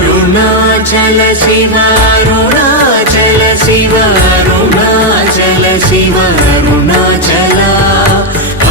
అరుణాచల శివ అరుణాచల శివ అరుణాచల శివ అరుణాచల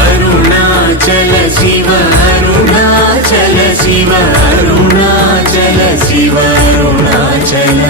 అరుణాచల శివ అరుణాచల శివ అరుణాచల శివ అరుణాచల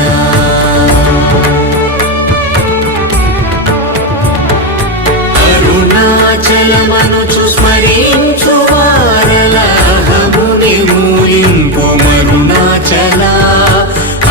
అరుణాచలమనుచు స్మరించు వారలహముని మూలింపు మరుణాచల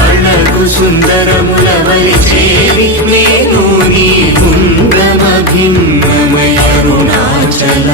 అళగు సుందరముల వలి చేరి నేను నీ గుండ్రమ భిన్నమయ అరుణాచల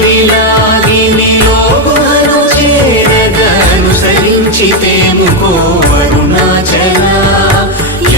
లోదూరిలాగిని లోగుహను చేరగనుసరించితేముకో అరుణాచల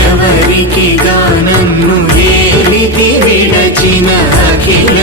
ఎవరికి గానన్ను వేలితి విడచిన అఖిల